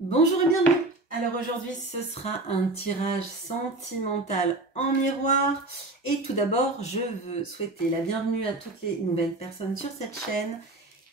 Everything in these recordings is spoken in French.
Bonjour et bienvenue. Alors aujourd'hui ce sera un tirage sentimental en miroir et tout d'abord je veux souhaiter la bienvenue à toutes les nouvelles personnes sur cette chaîne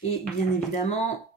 et bien évidemment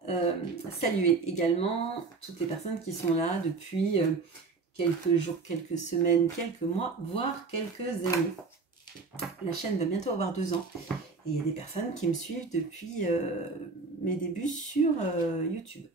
saluer également toutes les personnes qui sont là depuis quelques jours, quelques semaines, quelques mois, voire quelques années. La chaîne va bientôt avoir 2 ans et il y a des personnes qui me suivent depuis mes débuts sur YouTube.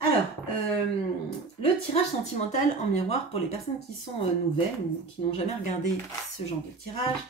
Alors, le tirage sentimental en miroir pour les personnes qui sont nouvelles ou qui n'ont jamais regardé ce genre de tirage,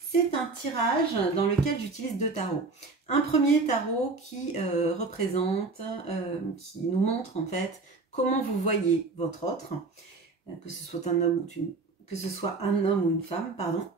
c'est un tirage dans lequel j'utilise 2 tarots. Un premier tarot qui représente, qui nous montre en fait comment vous voyez votre autre, que ce soit un homme ou une femme, pardon.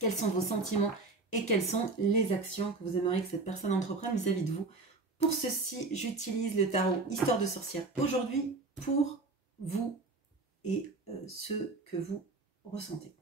Quels sont vos sentiments et quelles sont les actions que vous aimeriez que cette personne entreprenne vis-à-vis de vous. Pour ceci, j'utilise le tarot Histoire de sorcière aujourd'hui pour vous et ce que vous ressentez.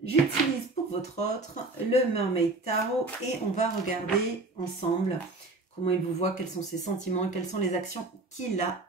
J'utilise pour votre autre le Mermaid Tarot et on va regarder ensemble comment il vous voit, quels sont ses sentiments et quelles sont les actions qu'il a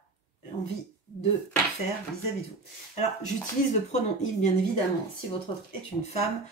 envie de faire vis-à-vis de vous. Alors, j'utilise le pronom il, bien évidemment. Si votre autre est une femme,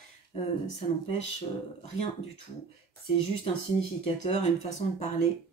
ça n'empêche rien du tout. C'est juste un significateur, une façon de parler.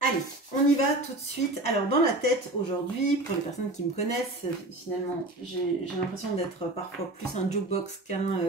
Allez, on y va tout de suite. Alors, dans la tête, aujourd'hui, pour les personnes qui me connaissent, finalement, j'ai l'impression d'être parfois plus un jukebox qu'un...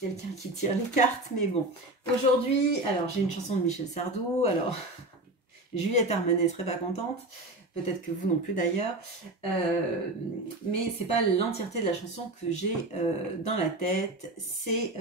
quelqu'un qui tire les cartes, mais bon. Aujourd'hui, alors, j'ai une chanson de Michel Sardou, alors... Juliette Armanet serait pas contente, peut-être que vous non plus d'ailleurs, mais c'est pas l'entièreté de la chanson que j'ai dans la tête. C'est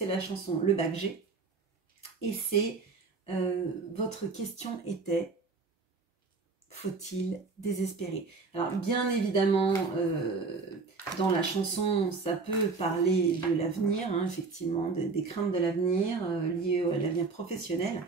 la chanson Le Bac G, et c'est votre question était: faut-il désespérer? Alors bien évidemment, dans la chanson, ça peut parler de l'avenir, hein, effectivement, des craintes de l'avenir liées à l'avenir professionnel.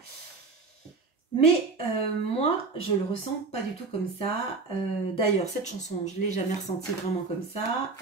Mais moi, je le ressens pas du tout comme ça. D'ailleurs, cette chanson, je l'ai jamais ressentie vraiment comme ça.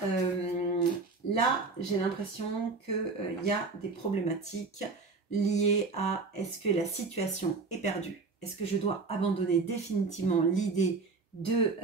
Là, j'ai l'impression qu'il y a des problématiques liées à: est-ce que la situation est perdue? Est-ce que je dois abandonner définitivement l'idée de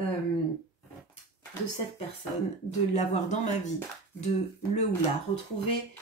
cette personne, de l'avoir dans ma vie, de le ou la retrouver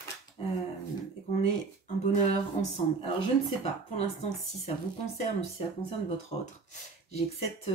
et qu'on ait un bonheur ensemble. Alors je ne sais pas pour l'instant si ça vous concerne ou si ça concerne votre autre. J'ai que cette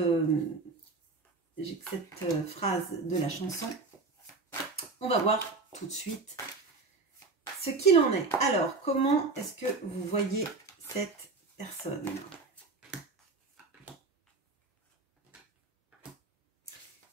phrase de la chanson. On va voir tout de suite ce qu'il en est. Alors, comment est-ce que vous voyez cette personne?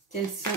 Quels sont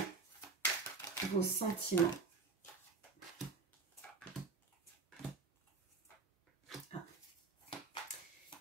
vos sentiments?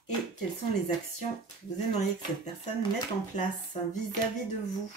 Et quelles sont les actions que vous aimeriez que cette personne mette en place vis-à-vis de vous?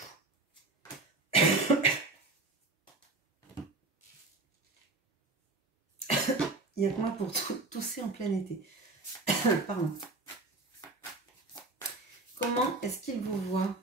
Il n'y a que moi pour tousser en plein été. Pardon. Comment est-ce qu'il vous voit?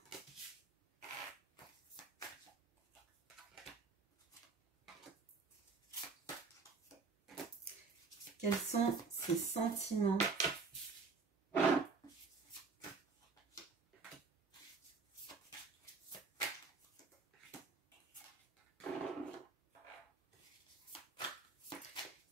Quels sont ses sentiments?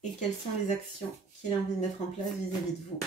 Et quelles sont les actions qu'il a envie de mettre en place vis-à-vis de vous?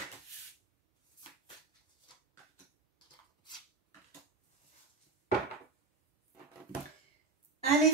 Allez,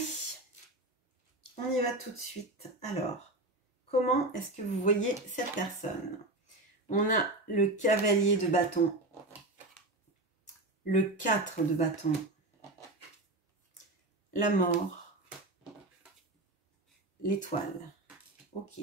on y va tout de suite. Alors, comment est-ce que vous voyez cette personne? On a le cavalier de bâton, le 4 de bâton, la mort, l'étoile. Ok.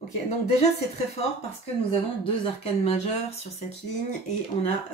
Ok, donc déjà c'est très fort parce que nous avons 2 arcanes majeures sur cette ligne et on a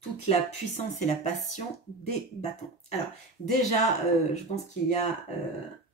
toute la puissance et la passion des bâtons. Alors déjà, je pense qu'il y a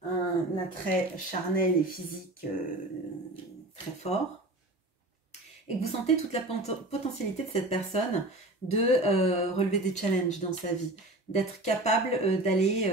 un attrait charnel et physique très fort et que vous sentez toute la potentialité de cette personne de relever des challenges dans sa vie, d'être capable d'aller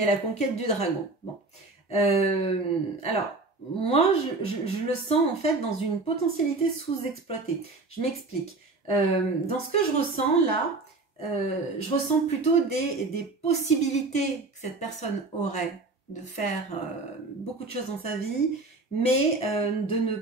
à la conquête du dragon. Bon, alors moi, je le sens en fait dans une potentialité sous-exploitée. Je m'explique. Dans ce que je ressens là, je ressens plutôt des possibilités que cette personne aurait de faire beaucoup de choses dans sa vie, mais de ne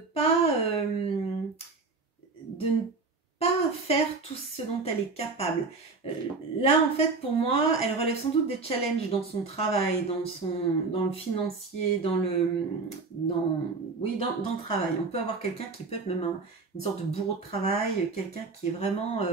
pas faire tout ce dont elle est capable. Là, en fait, pour moi, elle relève sans doute des challenges dans son travail, dans le financier, oui, dans le travail. On peut avoir quelqu'un qui peut être même une sorte de bourreau de travail, quelqu'un qui est vraiment,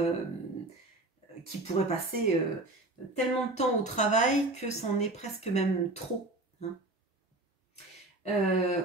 qui pourrait passer tellement de temps au travail que c'en est presque même trop, hein,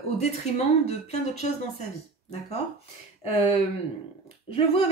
au détriment de plein d'autres choses dans sa vie. D'accord. Je le vois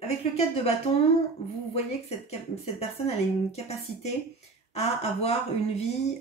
avec le 4 de bâton, vous voyez que cette personne elle a une capacité à avoir une vie.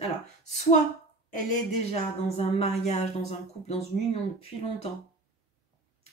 Alors, soit elle est déjà dans un mariage, dans un couple, dans une union depuis longtemps,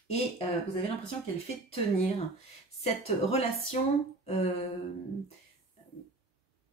et vous avez l'impression qu'elle fait tenir cette relation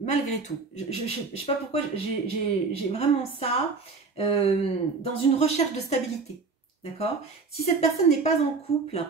malgré tout. Je sais pas pourquoi j'ai vraiment ça dans une recherche de stabilité. D'accord? Si cette personne n'est pas en couple,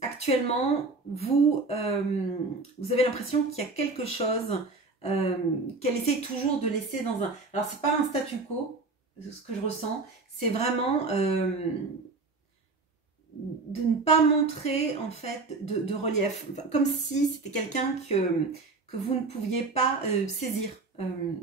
actuellement, vous avez l'impression qu'il y a quelque chose qu'elle essaye toujours de laisser dans un... Alors, c'est pas un statu quo, ce que je ressens, c'est vraiment de ne pas montrer, en fait, de relief. Enfin, comme si c'était quelqu'un que vous ne pouviez pas saisir. Je ne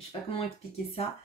sais pas comment expliquer ça.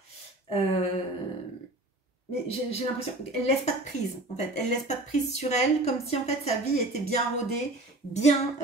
Mais j'ai l'impression qu'elle ne laisse pas de prise, en fait. Elle ne laisse pas de prise sur elle, comme si, en fait, sa vie était bien rodée, bien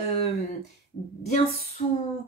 sous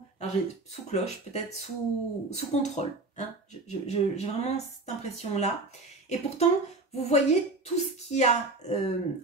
cloche, peut-être sous contrôle. Hein. J'ai vraiment cette impression-là. Et pourtant, vous voyez tout ce qu'il y a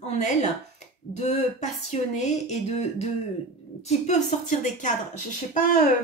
en elle de passionné et qui peuvent sortir des cadres. Je sais pas,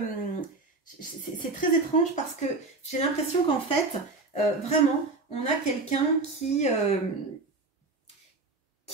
c'est très étrange parce que j'ai l'impression qu'en fait, vraiment, on a quelqu'un qui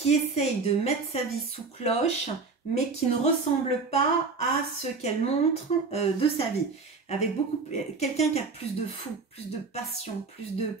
essaye de mettre sa vie sous cloche, mais qui ne ressemble pas à ce qu'elle montre de sa vie. Avec quelqu'un qui a plus de fou, plus de passion, plus de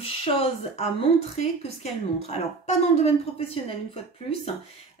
choses à montrer que ce qu'elle montre. Alors, pas dans le domaine professionnel, une fois de plus.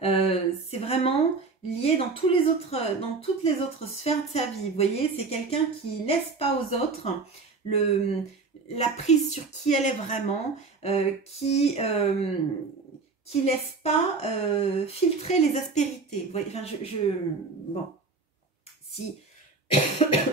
C'est vraiment lié dans toutes les autres sphères de sa vie. Vous voyez, c'est quelqu'un qui laisse pas aux autres la prise sur qui elle est vraiment, qui laisse pas filtrer les aspérités. Vous voyez, enfin, bon, si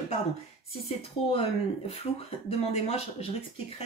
pardon, si c'est trop flou, demandez-moi, je réexpliquerai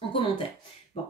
en commentaire. Bon.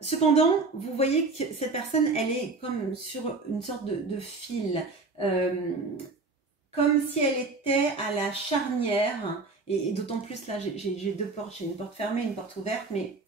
Cependant, vous voyez que cette personne, elle est comme sur une sorte de fil, comme si elle était à la charnière, et d'autant plus là, j'ai deux portes, j'ai une porte fermée, une porte ouverte, mais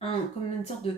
comme une sorte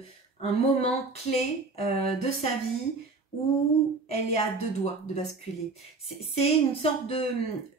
un moment clé de sa vie, où elle est à deux doigts de basculer. C'est une sorte de...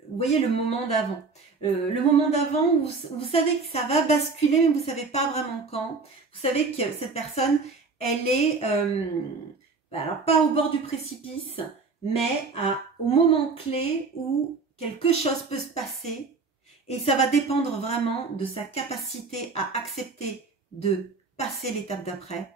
Vous voyez le moment d'avant. Le moment d'avant où vous savez que ça va basculer, mais vous ne savez pas vraiment quand. Vous savez que cette personne, elle est... alors, pas au bord du précipice, mais au moment clé où quelque chose peut se passer. Et ça va dépendre vraiment de sa capacité à accepter de passer l'étape d'après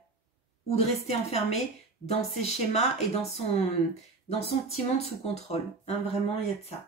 ou de rester enfermé dans ses schémas et dans son petit monde sous contrôle. Hein, vraiment, il y a de ça.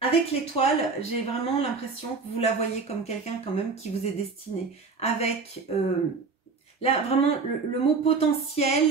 Avec l'étoile, j'ai vraiment l'impression que vous la voyez comme quelqu'un quand même qui vous est destiné. Avec, là, vraiment, le mot potentiel,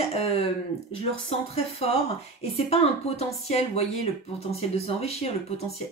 je le ressens très fort. Et c'est pas un potentiel, vous voyez, le potentiel de s'enrichir, le potentiel...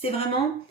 C'est vraiment,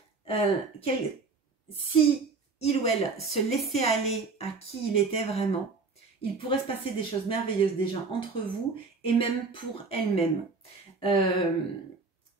si il ou elle se laissait aller à qui il était vraiment, il pourrait se passer des choses merveilleuses déjà entre vous et même pour elle-même.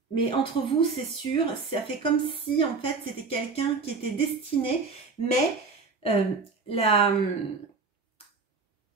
Mais entre vous, c'est sûr, ça fait comme si en fait c'était quelqu'un qui était destiné, mais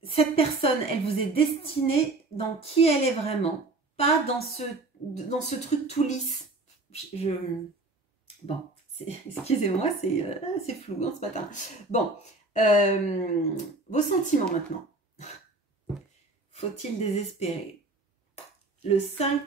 cette personne, elle vous est destinée dans qui elle est vraiment, pas dans ce truc tout lisse. Bon, excusez-moi, c'est flou hein, ce matin. Bon. Vos sentiments maintenant. Faut-il désespérer? Le 5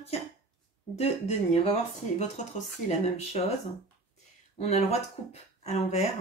de denier. On va voir si votre autre aussi la même chose. On a le roi de coupe à l'envers.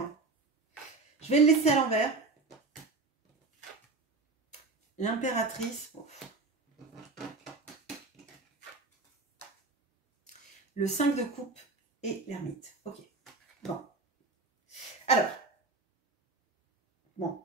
Je vais le laisser à l'envers. L'impératrice. Le 5 de coupe et l'ermite. Ok. Bon. Alors. Bon.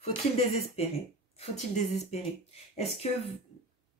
Faut-il désespérer? Faut-il désespérer? Est-ce que...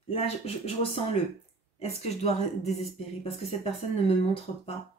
Là, je ressens le... Est-ce que je dois désespérer? Parce que cette personne ne me montre pas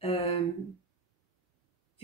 que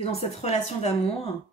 dans cette relation d'amour,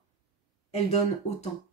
elle donne autant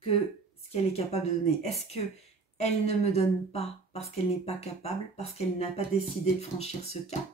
que ce qu'elle est capable de donner. Est-ce que elle ne me donne pas parce qu'elle n'est pas capable, parce qu'elle n'a pas décidé de franchir ce cap,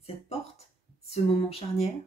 cette porte, ce moment charnière?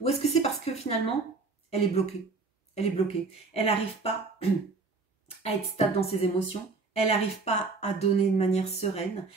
Ou est-ce que c'est parce que finalement, elle est bloquée? Elle est bloquée. Elle n'arrive pas à être stable dans ses émotions. Elle n'arrive pas à donner de manière sereine.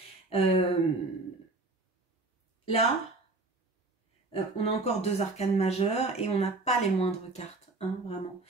Là, on a encore 2 arcanes majeures et on n'a pas les moindres cartes, hein, vraiment.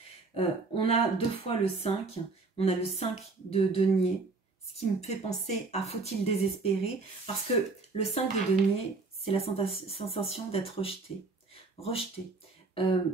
On a 2 fois le 5, on a le 5 de denier, ce qui me fait penser à faut-il désespérer, parce que le 5 de denier, c'est la sensation d'être rejeté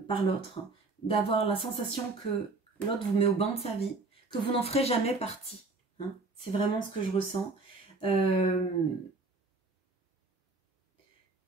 par l'autre, d'avoir la sensation que l'autre vous met au banc de sa vie, que vous n'en ferez jamais partie. Hein. C'est vraiment ce que je ressens. Que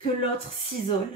l'autre s'isole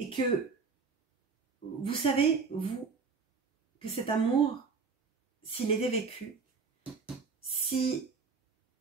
et que vous savez, vous, que cet amour, s'il était vécu, si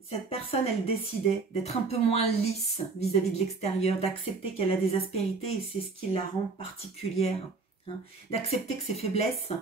cette personne, elle décidait d'être un peu moins lisse vis-à-vis de l'extérieur, d'accepter qu'elle a des aspérités et c'est ce qui la rend particulière, hein, d'accepter que ses faiblesses,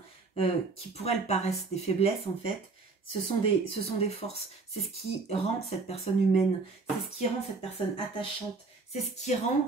qui pour elle paraissent des faiblesses en fait, ce sont des forces. C'est ce qui rend cette personne humaine, c'est ce qui rend cette personne attachante, c'est ce qui rend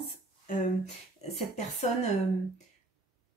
cette personne,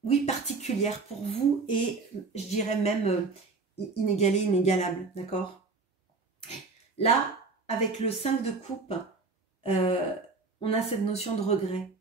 oui, particulière pour vous et je dirais même inégalée, inégalable, d'accord? Là, avec le 5 de coupe, on a cette notion de regret,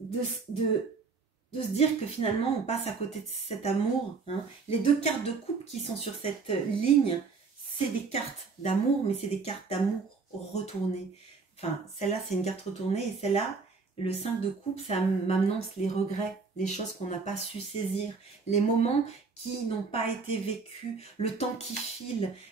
de se dire que finalement, on passe à côté de cet amour. Hein. Les 2 cartes de coupe qui sont sur cette ligne, c'est des cartes d'amour, mais c'est des cartes d'amour retournées. Enfin, celle-là, c'est une carte retournée, et celle-là, le 5 de coupe, ça m'annonce les regrets, les choses qu'on n'a pas su saisir, les moments qui n'ont pas été vécus, le temps qui file,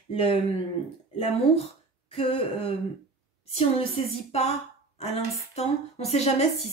l'amour que si on ne le saisit pas à l'instant, on ne sait jamais si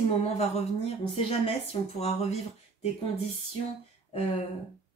le moment va revenir, on ne sait jamais si on pourra revivre des conditions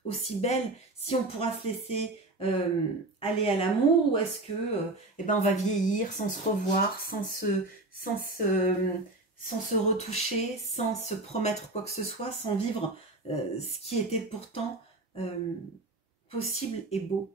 aussi belles, si on pourra se laisser aller à l'amour, ou est-ce que on va vieillir sans se revoir, sans se retoucher, sans se promettre quoi que ce soit, sans vivre ce qui était pourtant possible et beau.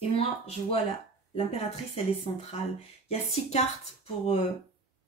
Et moi, je vois l'impératrice, elle est centrale. Il y a 6 cartes pour...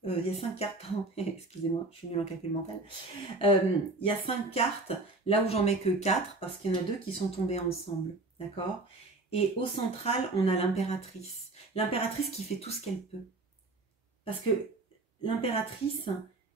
il y a 5 cartes, pardon, excusez-moi, je suis nulle en calcul mental. Il y a 5 cartes, là où j'en mets que 4, parce qu'il y en a 2 qui sont tombées ensemble, d'accord? Et au central, on a l'impératrice. L'impératrice qui fait tout ce qu'elle peut. Parce que l'impératrice,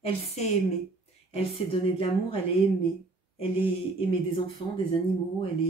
elle sait aimer. Elle sait donner de l'amour, elle est aimée. Elle est aimée des enfants, des animaux, elle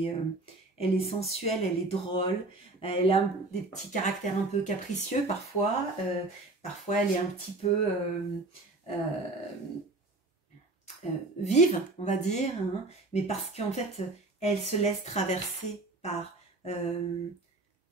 est sensuelle, elle est drôle. Elle a des petits caractères un peu capricieux parfois. Parfois, elle est un petit peu vive, on va dire. Hein, mais parce qu'en fait, elle se laisse traverser par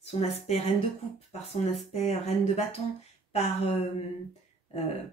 son aspect reine de coupe, par son aspect reine de bâton, par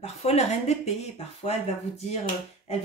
parfois la reine d'épée. Parfois, elle va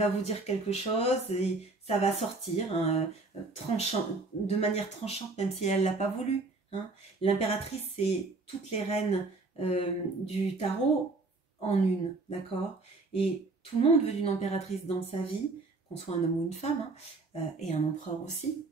vous dire quelque chose et ça va sortir tranchant, de manière tranchante, même si elle l'a pas voulu. Hein. L'impératrice, c'est toutes les reines du tarot en une, d'accord? Et tout le monde veut une impératrice dans sa vie, qu'on soit un homme ou une femme, hein, et un empereur aussi.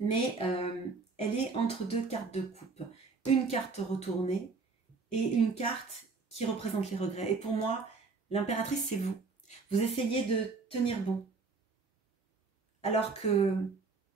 Mais elle est entre 2 cartes de coupe. Une carte retournée et une carte qui représente les regrets. Et pour moi, l'impératrice, c'est vous. Vous essayez de tenir bon. Alors que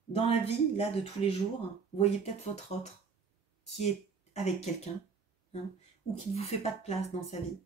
dans la vie, là, de tous les jours, vous voyez peut-être votre autre qui est avec quelqu'un, hein, ou qui ne vous fait pas de place dans sa vie.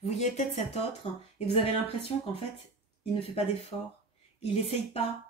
Vous voyez peut-être cet autre et vous avez l'impression qu'en fait, il ne fait pas d'effort. il n'essaye pas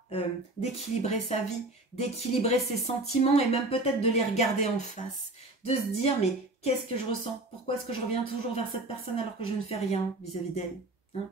d'équilibrer sa vie, d'équilibrer ses sentiments et même peut-être de les regarder en face, de se dire mais qu'est-ce que je ressens? Pourquoi est-ce que je reviens toujours vers cette personne alors que je ne fais rien vis-à-vis d'elle, hein?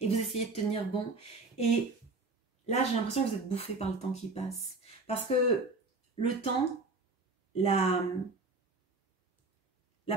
Et vous essayez de tenir bon. Et là, j'ai l'impression que vous êtes bouffé par le temps qui passe. Parce que le temps, la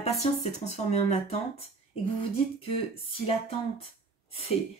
patience s'est transformée en attente et que vous vous dites que si l'attente, c'est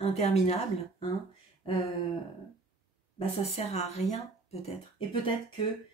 interminable, hein, bah ça sert à rien peut-être. Et peut-être que,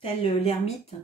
tel l'ermite,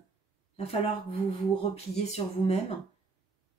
il va falloir que vous vous repliez sur vous-même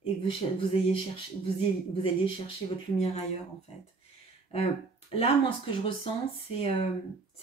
et que vous alliez chercher votre lumière ailleurs en fait. Là, moi, ce que je ressens, c'est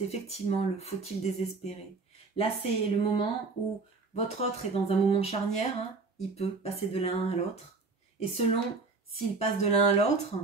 effectivement le faut-il désespérer. Là, c'est le moment où votre autre est dans un moment charnière, hein, il peut passer de l'un à l'autre. Et selon s'il passe de l'un à l'autre,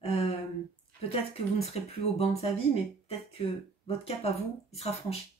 peut-être que vous ne serez plus au banc de sa vie, mais peut-être que votre cap à vous, il sera franchi.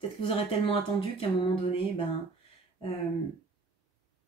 Peut-être que vous aurez tellement attendu qu'à un moment donné,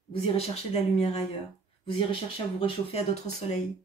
vous irez chercher de la lumière ailleurs. Vous irez chercher à vous réchauffer à d'autres soleils.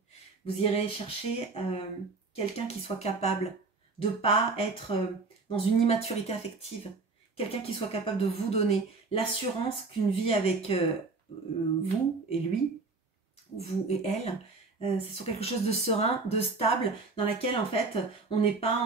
Vous irez chercher quelqu'un qui soit capable de ne pas être dans une immaturité affective. Quelqu'un qui soit capable de vous donner l'assurance qu'une vie avec vous et lui, vous et elle, c'est sur quelque chose de serein, de stable, dans laquelle en fait on n'est pas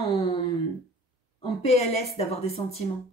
en PLS d'avoir des sentiments.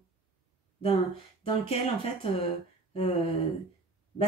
Dans lequel en fait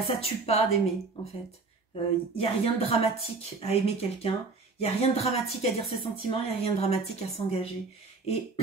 ça tue pas d'aimer en fait. Il n'y a rien de dramatique à aimer quelqu'un, il n'y a rien de dramatique à dire ses sentiments, il n'y a rien de dramatique à s'engager. Et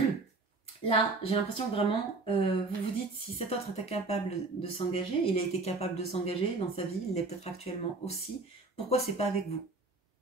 là, j'ai l'impression que vraiment, vous vous dites, si cet autre était capable de s'engager, il a été capable de s'engager dans sa vie, il l'est peut-être actuellement aussi, pourquoi c'est pas avec vous?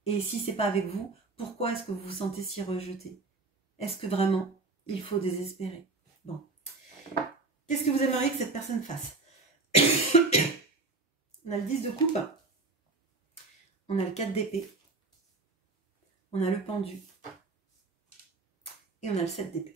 Et si c'est pas avec vous, pourquoi est-ce que vous vous sentez si rejeté? Est-ce que vraiment, il faut désespérer? Bon. Qu'est-ce que vous aimeriez que cette personne fasse? On a le 10 de coupe, on a le 4 d'épée, on a le pendu, et on a le 7 d'épée.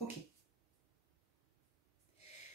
Ok.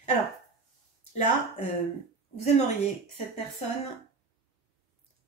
Alors, là, vous aimeriez que cette personne,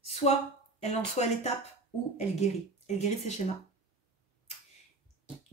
soit elle en soit à l'étape où elle guérit de ses schémas.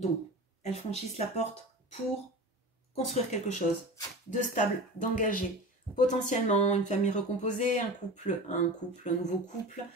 Donc, elle franchisse la porte pour construire quelque chose de stable, d'engagé, potentiellement une famille recomposée, un nouveau couple,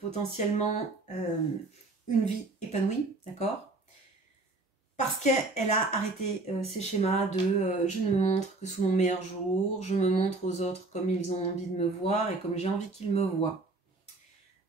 potentiellement une vie épanouie, d'accord? Parce qu'elle a arrêté ces schémas de je ne me montre que sous mon meilleur jour, je me montre aux autres comme ils ont envie de me voir et comme j'ai envie qu'ils me voient.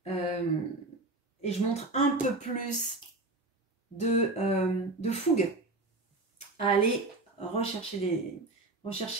Et je montre un peu plus de fougue à aller rechercher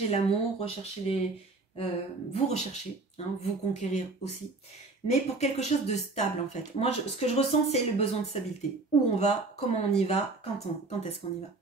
l'amour, vous rechercher, hein, vous conquérir aussi, mais pour quelque chose de stable en fait. Moi, ce que je ressens, c'est le besoin de stabilité. Où on va, comment on y va, quand est-ce qu'on y va.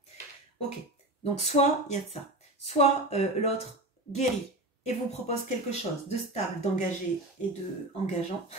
Ok, donc soit il y a de ça, soit l'autre guérit et vous propose quelque chose de stable, d'engagé et de engageant,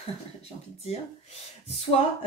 j'ai envie de dire, soit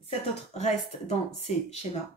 cet autre reste dans ses schémas,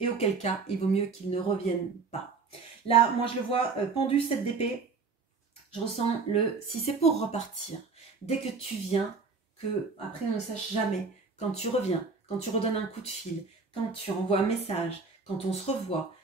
et auquel cas, il vaut mieux qu'il ne revienne pas. Là, moi, je le vois pendu 7 d'épée. Je ressens si c'est pour repartir, dès que tu viens, que après on ne sache jamais, quand tu reviens, quand tu redonnes un coup de fil, quand tu envoies un message, quand on se revoit,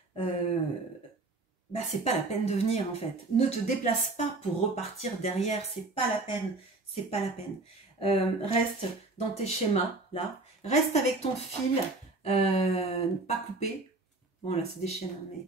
c'est pas la peine de venir en fait. Ne te déplace pas pour repartir derrière, c'est pas la peine, c'est pas la peine. Reste dans tes schémas là, reste avec ton fil. Pas coupé, bon là c'est des chaînes, mais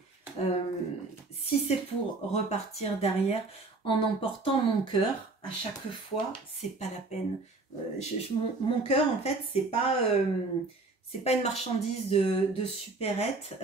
si c'est pour repartir derrière en emportant mon cœur à chaque fois, c'est pas la peine. Mon cœur en fait c'est pas une marchandise de supérette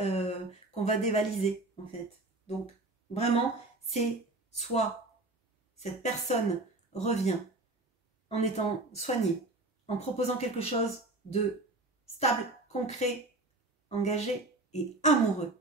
qu'on va dévaliser en fait. Donc vraiment c'est soit cette personne revient en étant soignée, en proposant quelque chose de stable, concret, engagé et amoureux.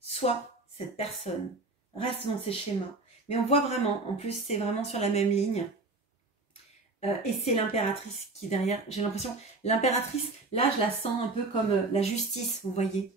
Soit cette personne reste dans ses schémas, mais on voit vraiment, en plus c'est vraiment sur la même ligne, et c'est l'impératrice qui derrière, j'ai l'impression, l'impératrice, là je la sens un peu comme la justice, vous voyez.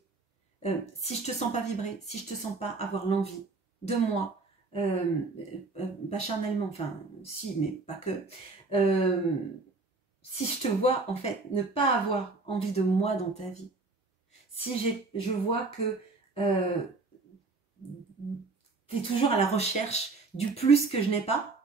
Si je te sens pas vibrer, si je te sens pas avoir l'envie de moi, pas charnellement, enfin si, mais pas que, si je te vois en fait ne pas avoir envie de moi dans ta vie, si je vois que tu es toujours à la recherche du plus que je n'ai pas,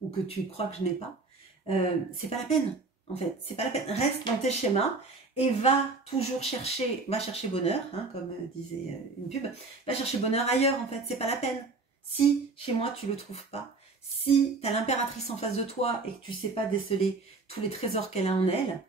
ou que tu crois que je n'ai pas, c'est pas la peine, en fait. C'est pas la peine. Reste dans tes schémas et va toujours chercher, va chercher bonheur, hein, comme disait une pub, va chercher bonheur ailleurs, en fait. C'est pas la peine. Si chez moi tu le trouves pas, si tu as l'impératrice en face de toi et que tu sais pas déceler tous les trésors qu'elle a en elle,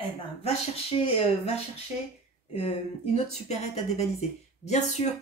eh ben, va chercher une autre supérette à dévaliser. Bien sûr,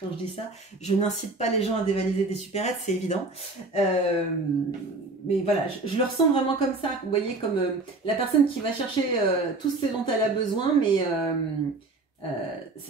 quand je dis ça, je n'incite pas les gens à dévaliser des supérettes, c'est évident. Mais voilà, je le ressens vraiment comme ça. Vous voyez, comme la personne qui va chercher tout ce dont elle a besoin, mais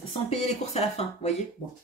sans payer les courses à la fin. Vous voyez, bon.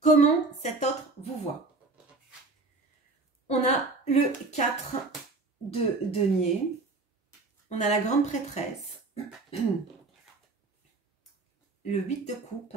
Comment cet autre vous voit? On a le 4 de denier. On a la grande prêtresse. Le 8 de coupe.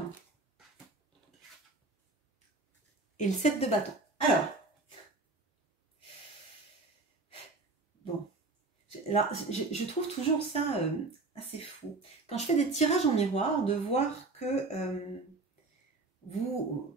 Et le 7 de bâton. Alors, bon, là, je trouve toujours ça assez fou. Quand je fais des tirages en miroir, de voir que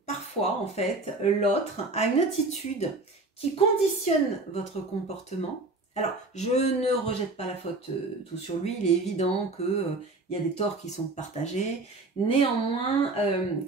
parfois, en fait, l'autre a une attitude qui conditionne votre comportement. Alors, je ne rejette pas la faute tout sur lui. Il est évident que il y a des torts qui sont partagés. Néanmoins,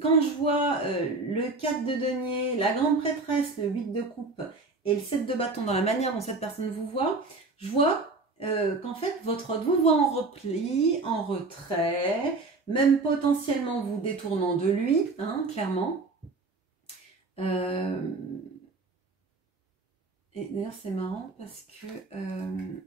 quand je vois le 4 de denier, la grande prêtresse, le 8 de coupe et le 7 de bâton dans la manière dont cette personne vous voit, je vois qu'en fait, votre hôte vous voit en repli, en retrait, même potentiellement vous détournant de lui, hein, clairement. Et d'ailleurs, c'est marrant parce que,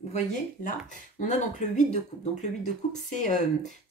vous voyez, là, on a donc le 8 de coupe. Donc le 8 de coupe, c'est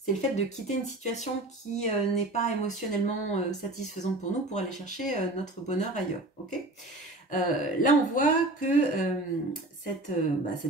le fait de quitter une situation qui n'est pas émotionnellement satisfaisante pour nous pour aller chercher notre bonheur ailleurs. Ok. Là, on voit que cette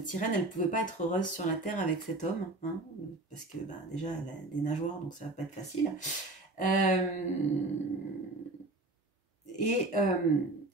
sirène, elle ne pouvait pas être heureuse sur la terre avec cet homme, hein, parce que déjà, elle a des nageoires, donc ça ne va pas être facile.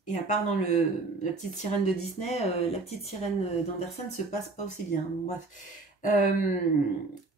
Et à part dans la petite sirène de Disney, la petite sirène d'Andersen ne se passe pas aussi bien. Bref.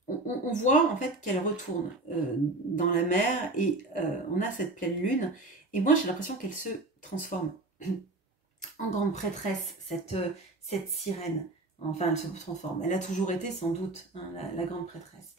On voit en fait qu'elle retourne dans la mer et on a cette pleine lune. Et moi, j'ai l'impression qu'elle se transforme en grande prêtresse, cette sirène. Enfin, elle se transforme. Elle a toujours été, sans doute, hein, la grande prêtresse.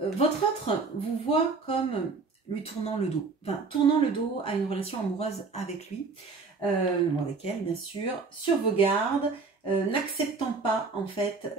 Votre autre vous voit comme lui tournant le dos. Enfin, tournant le dos à une relation amoureuse avec lui, ou avec elle, bien sûr, sur vos gardes, n'acceptant pas, en fait,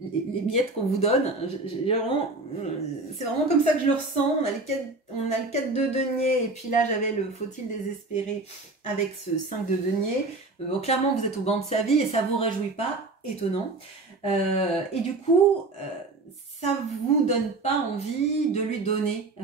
les miettes qu'on vous donne. C'est vraiment comme ça que je le ressens. On a le 4 de denier, et puis là, j'avais le faut-il désespérer avec ce 5 de denier. Bon, clairement, vous êtes au banc de sa vie et ça ne vous réjouit pas, étonnant. Et du coup, ça ne vous donne pas envie de lui donner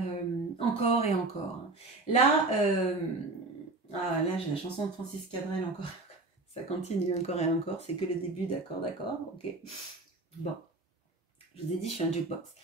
encore et encore. Là, là j'ai la chanson de Francis Cabrel encore. Ça continue encore et encore. C'est que le début, d'accord, ok. Bon, je vous ai dit, je suis un jukebox.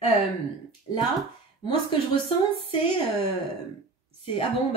Là, moi, ce que je ressens, c'est ah bon,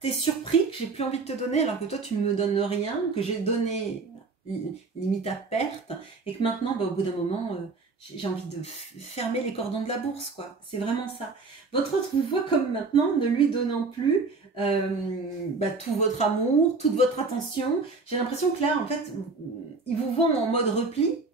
t'es surpris que j'ai plus envie de te donner alors que toi, tu me donnes rien, que j'ai donné limite à perte, et que maintenant, au bout d'un moment, j'ai envie de fermer les cordons de la bourse, quoi. C'est vraiment ça. Votre autre vous voit comme maintenant, ne lui donnant plus tout votre amour, toute votre attention. J'ai l'impression que là, en fait, il vous voit en mode repli.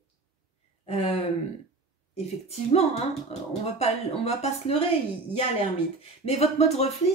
Effectivement, hein, on va pas se leurrer, il y a l'ermite. Mais votre mode repli,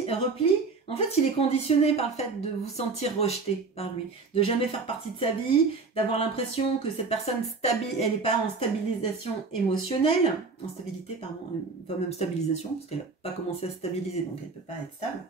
en fait, il est conditionné par le fait de vous sentir rejeté par lui, de jamais faire partie de sa vie, d'avoir l'impression que cette personne elle n'est pas en stabilisation émotionnelle, en stabilité, pardon, enfin même stabilisation, parce qu'elle n'a pas commencé à stabiliser, donc elle ne peut pas être stable.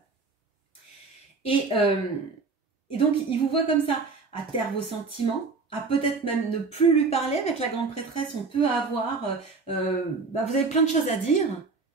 Et donc, il vous voit comme ça, à taire vos sentiments, à peut-être même ne plus lui parler. Avec la grande prêtresse, on peut avoir... vous avez plein de choses à dire,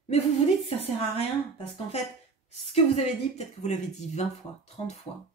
mais vous vous dites que ça ne sert à rien, parce qu'en fait, ce que vous avez dit, peut-être que vous l'avez dit 20 fois, 30 fois,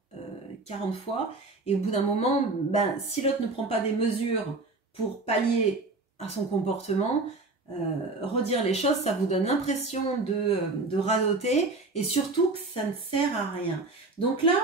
40 fois, et au bout d'un moment, si l'autre ne prend pas des mesures pour pallier à son comportement, redire les choses, ça vous donne l'impression de radoter et surtout que ça ne sert à rien. Donc là,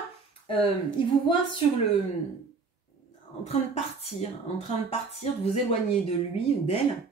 il vous voit en train de partir, de vous éloigner de lui ou d'elle,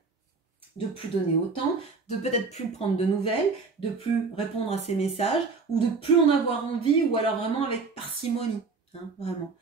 de plus donner autant, de peut-être plus prendre de nouvelles, de plus répondre à ses messages, ou de plus en avoir envie, ou alors vraiment avec parcimonie, hein, vraiment.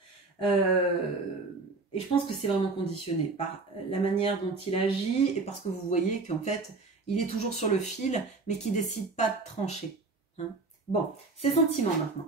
Et je pense que c'est vraiment conditionné par la manière dont il agit, et parce que vous voyez qu'en fait, il est toujours sur le fil, mais qu'il ne décide pas de trancher. Hein. Bon, ses sentiments maintenant.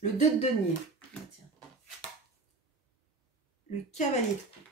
Le 2 de denier. Tiens. Le cavalier de coupe.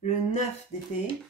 Le 9 d'épée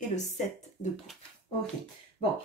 et le 7 de coupe. Ok, bon.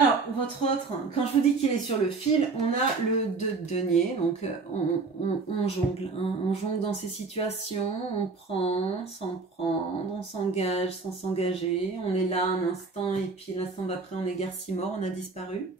Alors, votre autre, quand je vous dis qu'il est sur le fil, on a le 2 de denier, donc on jongle. Hein, on jongle dans ces situations, on prend sans prendre, on s'engage sans s'engager, on est là un instant et puis l'instant d'après on est guère si mort, on a disparu.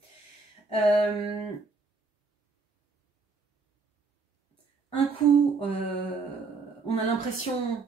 Un coup, on a l'impression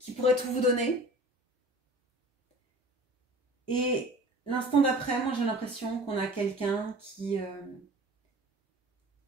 qu'il pourrait tout vous donner. Et l'instant d'après, moi j'ai l'impression qu'on a quelqu'un qui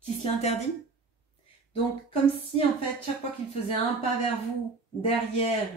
se l'interdit. Donc comme si en fait, chaque fois qu'il faisait un pas vers vous, derrière,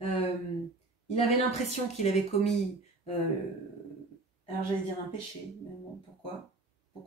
il avait l'impression qu'il avait commis, alors j'allais dire un péché, mais bon, pourquoi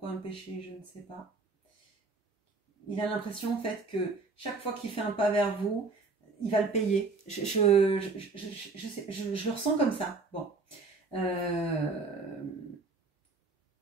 un péché, je ne sais pas. Il a l'impression en fait que chaque fois qu'il fait un pas vers vous, il va le payer. Je le ressens comme ça. Bon.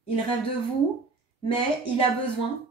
Il rêve de vous, mais il a besoin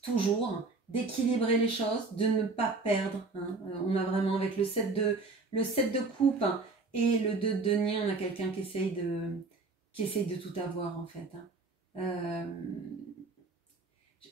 toujours d'équilibrer les choses, de ne pas perdre. Hein. On a vraiment avec le 7 de coupe et le 2 de denier, on a quelqu'un qui essaye de tout avoir en fait. Hein.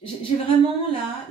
J'ai vraiment là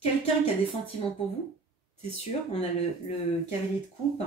quelqu'un qui a des sentiments pour vous, c'est sûr. On a le cavalier de coupe,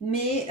mais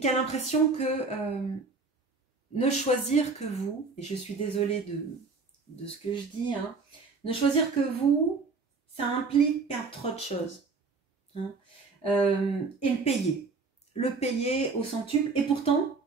qui a l'impression que ne choisir que vous, et je suis désolée de ce que je dis, hein, ne choisir que vous, ça implique perdre trop de choses. Hein, et le payer au centuple, et pourtant,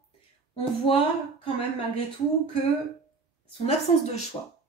on voit quand même malgré tout que son absence de choix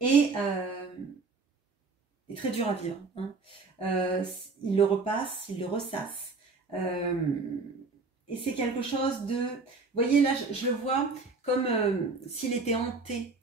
est très dur à vivre. Hein. Il le repasse, il le ressasse. Et c'est quelque chose de... Vous voyez là, je le vois comme s'il était hanté.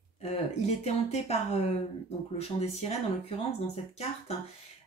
Il était hanté par donc le chant des sirènes, en l'occurrence, dans cette carte.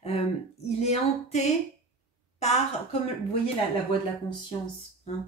Il est hanté par, comme vous voyez, la voix de la conscience. Hein.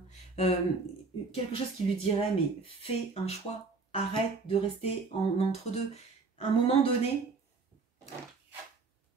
Quelque chose qui lui dirait, mais fais un choix. Arrête de rester entre-deux. À un moment donné,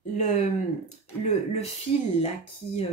le fil là qui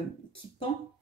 pend.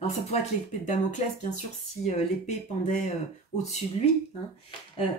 Alors ça pourrait être l'épée de Damoclès, bien sûr, si l'épée pendait au-dessus de lui. Hein.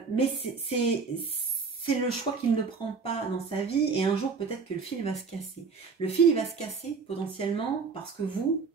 Mais c'est le choix qu'il ne prend pas dans sa vie. Et un jour, peut-être que le fil va se casser. Le fil, il va se casser potentiellement parce que vous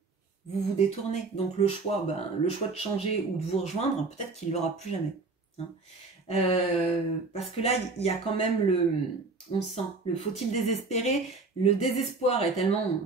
détournez. Donc le choix de changer ou de vous rejoindre, peut-être qu'il ne l'aura plus jamais. Hein. Parce que là, il y a quand même on sent, faut-il désespérer? Le désespoir est tellement,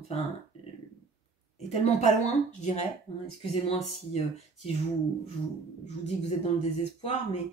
est tellement pas loin, je dirais. Hein, excusez-moi si je vous dis que vous êtes dans le désespoir, mais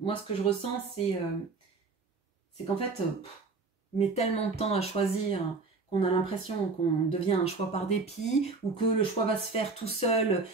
moi, ce que je ressens, c'est qu'en fait, il met tellement de temps à choisir qu'on a l'impression qu'on devient un choix par dépit, ou que le choix va se faire tout seul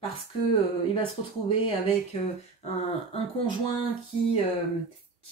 parce que il va se retrouver avec un conjoint qui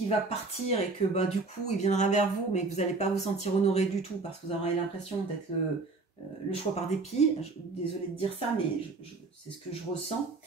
va partir et que du coup il viendra vers vous, mais que vous n'allez pas vous sentir honoré du tout parce que vous aurez l'impression d'être le choix par dépit. Désolée de dire ça, mais c'est ce que je ressens.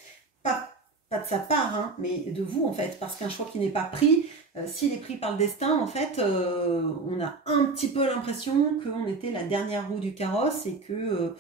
Pas de sa part, hein, mais de vous en fait, parce qu'un choix qui n'est pas pris, s'il est pris par le destin, en fait, on a un petit peu l'impression qu'on était la dernière roue du carrosse et que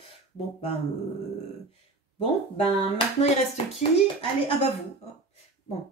maintenant il reste qui? Allez, vous. Bon.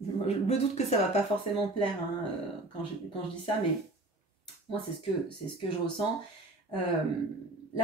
Je me doute que ça va pas forcément plaire hein, quand je dis ça, mais moi c'est ce que je ressens. Là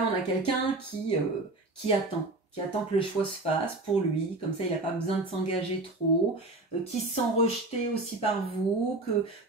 on a quelqu'un qui attend. qui attend que le choix se fasse pour lui, comme ça il n'a pas besoin de s'engager trop, qui se sent rejeté aussi par vous,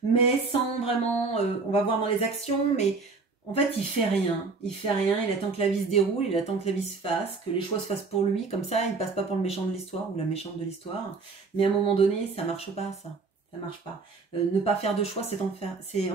mais sans vraiment, on va voir dans les actions, mais en fait il fait rien, il attend que la vie se déroule, il attend que la vie se fasse, que les choix se fassent pour lui, comme ça il passe pas pour le méchant de l'histoire ou la méchante de l'histoire, mais à un moment donné ça marche pas ça marche pas. Ne pas faire de choix c'est en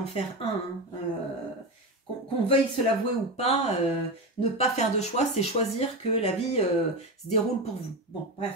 faire un, hein. Qu'on veuille se l'avouer ou pas, ne pas faire de choix, c'est choisir que la vie se déroule pour vous. Bon, bref.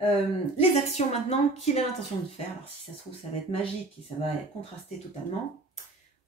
Les actions maintenant qu'il a l'intention de faire. Alors si ça se trouve, ça va être magique et ça va contraster totalement.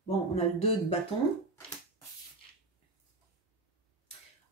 Bon, on a le 2 de bâton.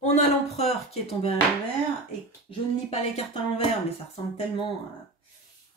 On a l'empereur qui est tombé à l'envers. Et je ne lis pas les cartes à l'envers, mais ça ressemble tellement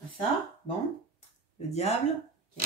à ça. Bon, le diable. Ok.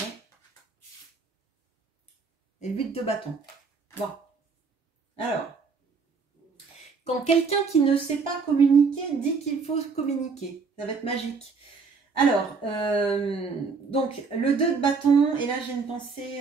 Et le 8 de bâton. Bon, alors, quand quelqu'un qui ne sait pas communiquer dit qu'il faut communiquer, ça va être magique. Alors, donc, le 2 de bâton, et là j'ai une pensée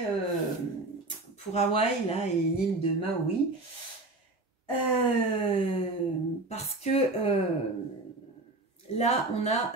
pour Hawaï, là, et l'île de Maui, parce que là, on a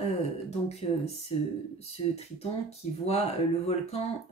ce triton qui voit le volcan.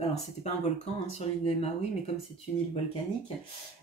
Alors, c'était pas un volcan hein, sur l'île de Maui, mais comme c'est une île volcanique,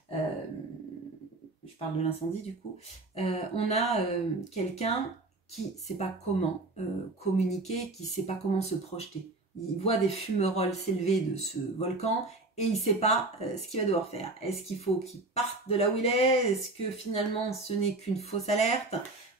je parle de l'incendie du coup, on a quelqu'un qui ne sait pas comment communiquer, qui ne sait pas comment se projeter. Il voit des fumerolles s'élever de ce volcan et il ne sait pas ce qu'il va devoir faire. Est-ce qu'il faut qu'il parte de là où il est? Est-ce que finalement ce n'est qu'une fausse alerte?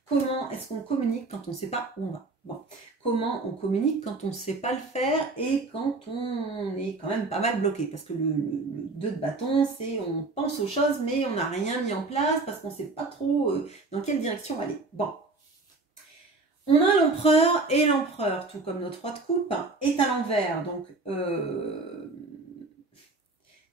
Comment est-ce qu'on communique quand on ne sait pas où on va? Bon, comment on communique quand on ne sait pas le faire et quand on est quand même pas mal bloqué? Parce que le 2 de bâton, c'est on pense aux choses mais on n'a rien mis en place parce qu'on ne sait pas trop dans quelle direction on va aller. Bon, on a l'empereur et l'empereur, tout comme notre roi de coupe, est à l'envers. Donc,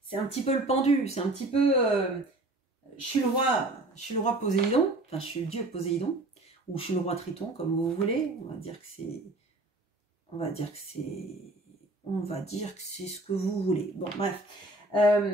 c'est un petit peu le pendu, c'est un petit peu... je suis le roi Poséidon, enfin je suis le dieu Poséidon, ou je suis le roi Triton, comme vous voulez. On va dire que c'est ce que vous voulez. Bon, bref. Et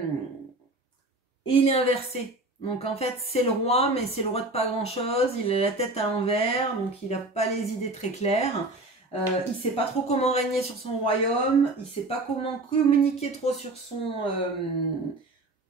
il est inversé. Donc en fait, c'est le roi, mais c'est le roi de pas grand-chose. Il a la tête à l'envers, donc il n'a pas les idées très claires. Il ne sait pas trop comment régner sur son royaume. Il ne sait pas comment communiquer trop sur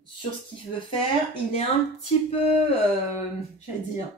sur ce qu'il veut faire. Il est un petit peu, j'allais dire,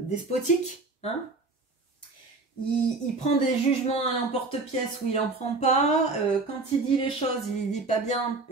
despotique, hein. Il prend des jugements à l'emporte-pièce où il n'en prend pas. Quand il dit les choses, il les dit pas bien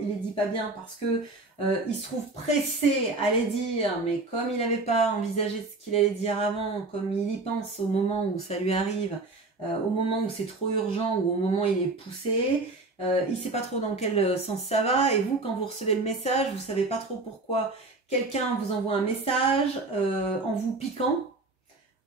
parce que il se trouve pressé à les dire, mais comme il n'avait pas envisagé ce qu'il allait dire avant, comme il y pense au moment où ça lui arrive, au moment où c'est trop urgent ou au moment où il est poussé, il ne sait pas trop dans quel sens ça va. Et vous, quand vous recevez le message, vous ne savez pas trop pourquoi quelqu'un vous envoie un message en vous piquant.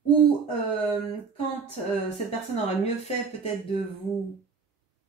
Ou quand cette personne aura mieux fait peut-être de vous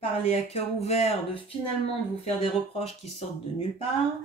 parler à cœur ouvert, de finalement de vous faire des reproches qui sortent de nulle part,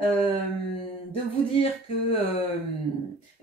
de vous dire que...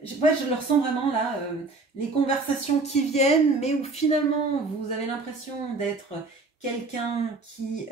je le ressens vraiment là, les conversations qui viennent, mais où finalement vous avez l'impression d'être quelqu'un qui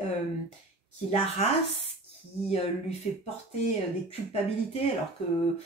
l'harasse, qui lui fait porter des culpabilités, alors que...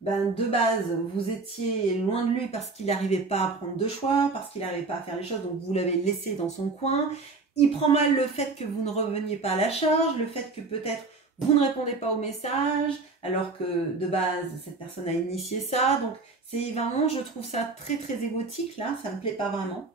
de base, vous étiez loin de lui parce qu'il n'arrivait pas à prendre de choix, parce qu'il n'arrivait pas à faire les choses, donc vous l'avez laissé dans son coin. Il prend mal le fait que vous ne reveniez pas à la charge, le fait que peut-être vous ne répondez pas aux messages, alors que de base, cette personne a initié ça. Donc, c'est vraiment, je trouve ça très très égotique, là, ça ne me plaît pas vraiment.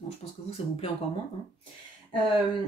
Bon, je pense que vous, ça vous plaît encore moins, hein.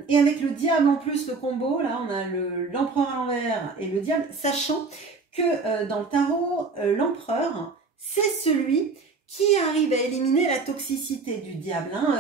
Et avec le diable en plus, le combo, là, on a l'empereur à l'envers et le diable, sachant que dans le tarot, l'empereur, c'est celui qui arrive à éliminer la toxicité du diable, hein.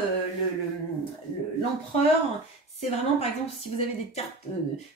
L'empereur, c'est vraiment, par exemple, si vous avez des cartes,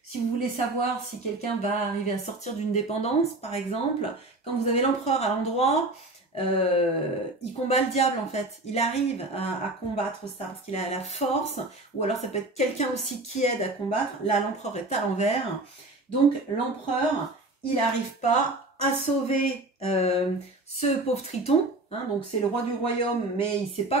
si vous voulez savoir si quelqu'un va arriver à sortir d'une dépendance, par exemple, quand vous avez l'empereur à l'endroit, il combat le diable en fait, il arrive à combattre ça parce qu'il a la force, ou alors ça peut être quelqu'un aussi qui aide à combattre. Là l'empereur est à l'envers, donc l'empereur il n'arrive pas à sauver ce pauvre Triton, hein, donc c'est le roi du royaume mais il ne sait pas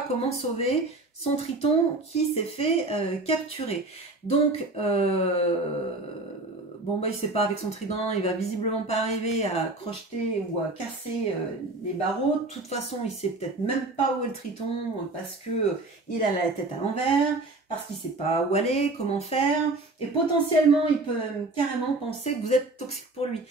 comment sauver son Triton qui s'est fait capturer. Donc bon, bon, bah, il sait pas, avec son trident, il va visiblement pas arriver à crocheter ou à casser les barreaux. De toute façon, il sait peut-être même pas où est le trident parce que il a la tête à l'envers, parce qu'il sait pas où aller, comment faire. Et potentiellement, il peut carrément penser que vous êtes toxique pour lui.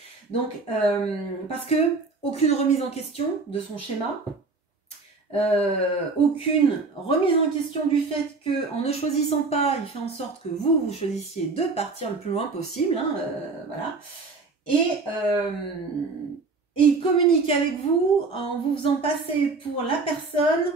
Donc, parce que aucune remise en question de son schéma. Aucune remise en question du fait que en ne choisissant pas, il fait en sorte que vous choisissiez de partir le plus loin possible, hein, voilà. Et il communique avec vous en vous faisant passer pour la personne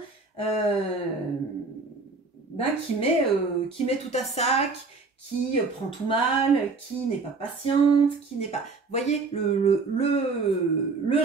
qui met tout à sac, qui prend tout mal, qui n'est pas patiente, qui n'est pas... Vous voyez, le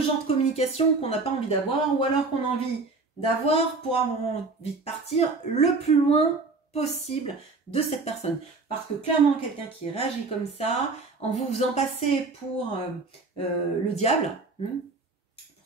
genre de communication qu'on n'a pas envie d'avoir, ou alors qu'on a envie d'avoir pour avoir envie de partir le plus loin possible de cette personne. Parce que clairement, quelqu'un qui réagit comme ça, en vous faisant passer pour le diable, pour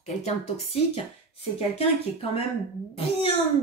quelqu'un de toxique, c'est quelqu'un qui est quand même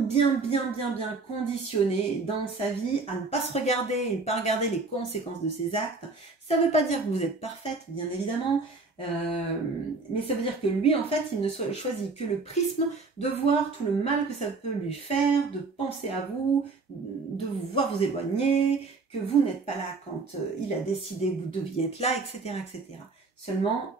bien conditionné dans sa vie à ne pas se regarder et ne pas regarder les conséquences de ses actes. Ça ne veut pas dire que vous êtes parfaite, bien évidemment, mais ça veut dire que lui, en fait, il ne choisit que le prisme de voir tout le mal que ça peut lui faire, de penser à vous, de vous voir vous éloigner, que vous n'êtes pas là quand il a décidé que vous deviez être là, etc., etc. Seulement,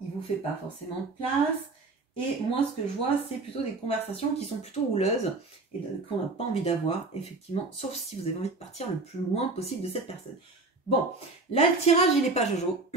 il ne vous fait pas forcément de place. Et moi, ce que je vois, c'est plutôt des conversations qui sont plutôt houleuses et qu'on n'a pas envie d'avoir, effectivement, sauf si vous avez envie de partir le plus loin possible de cette personne. Bon, là, le tirage, il n'est pas jojo.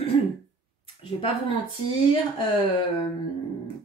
Je vais pas vous mentir.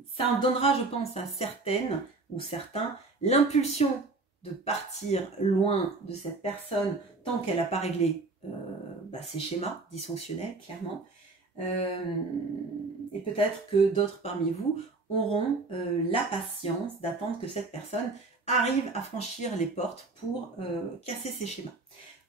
Ça donnera, je pense, à certaines ou certains l'impulsion de partir loin de cette personne tant qu'elle n'a pas réglé ses schémas dysfonctionnels, clairement. Et peut-être que d'autres parmi vous auront la patience d'attendre que cette personne arrive à franchir les portes pour casser ses schémas.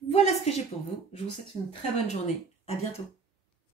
Voilà ce que j'ai pour vous. Je vous souhaite une très bonne journée. À bientôt.